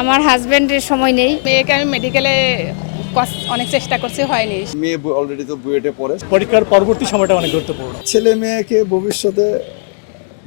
আমার হাজবেন্ডের সময় নেই। মেয়েকে আমি মেডিকেলে অনেক চেষ্টা করছি, হয়নি। মেয়ে অলরেডি তো বুয়েটে পড়ে। পরীক্ষার পরবর্তী সময়টা অনেক গুরুত্বপূর্ণ। ছেলে মেয়েকে ভবিষ্যতে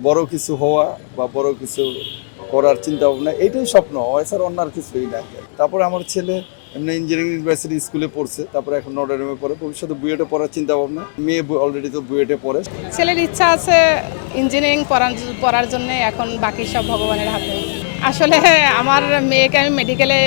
বড় কিছু হওয়া বা বড় কিছু করার চিন্তা ভাবনা, এটাই স্বপ্ন, এছাড়া অন্য আর কিছুই না। তারপরে আমার ছেলে এমনি ইঞ্জিনিয়ারিং ইউনিভার্সিটি স্কুলে পড়ছে, তারপরে এখন নটরডেমে পড়ে, ভবিষ্যতে বুয়েটে পড়ার চিন্তা ভাবনা। মেয়ে অলরেডি তো বুয়েটে পড়ে। ছেলের ইচ্ছা আছে ইঞ্জিনিয়ারিং পড়ার জন্য, এখন বাকি সব ভগবানের হাতে। আসলে আমার মেয়েকে আমি মেডিকেলে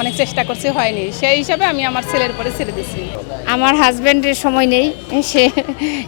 অনেক চেষ্টা করছি, হয়নি। সেই হিসাবে আমি আমার ছেলের উপরে ছেড়ে দিছি। আমার হাজবেন্ডের সময় নেই, সে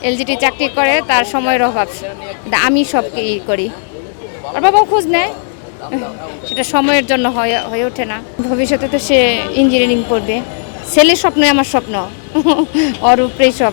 এলজিটি চাকরি করে, তার সময়ের অভাব। আমি সব করি, আর বাবাও খোঁজ নেয়, সেটা সময়ের জন্য হয়ে ওঠে না। ভবিষ্যতে তো সে ইঞ্জিনিয়ারিং পড়বে। ছেলের স্বপ্নই আমার স্বপ্ন, ওর উপরেই সব।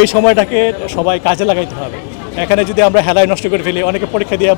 এই সময়টাকে সবাই কাজে লাগাইতে হবে। এখানে যদি আমরা হেলায় নষ্ট করে ফেলি, অনেকে পরীক্ষা দিয়ে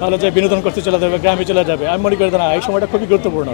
তাহলে যে বিনোদন করতে চলে যাবে, গ্রামে চলে যাবে, আমি মনে করি না, এই সময়টা খুবই গুরুত্বপূর্ণ।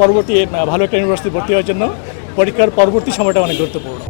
পরবর্তী ভালো একটা ইউনিভার্সিটি ভর্তি হওয়ার জন্য পরীক্ষার পরবর্তী সময়টা অনেক গুরুত্বপূর্ণ।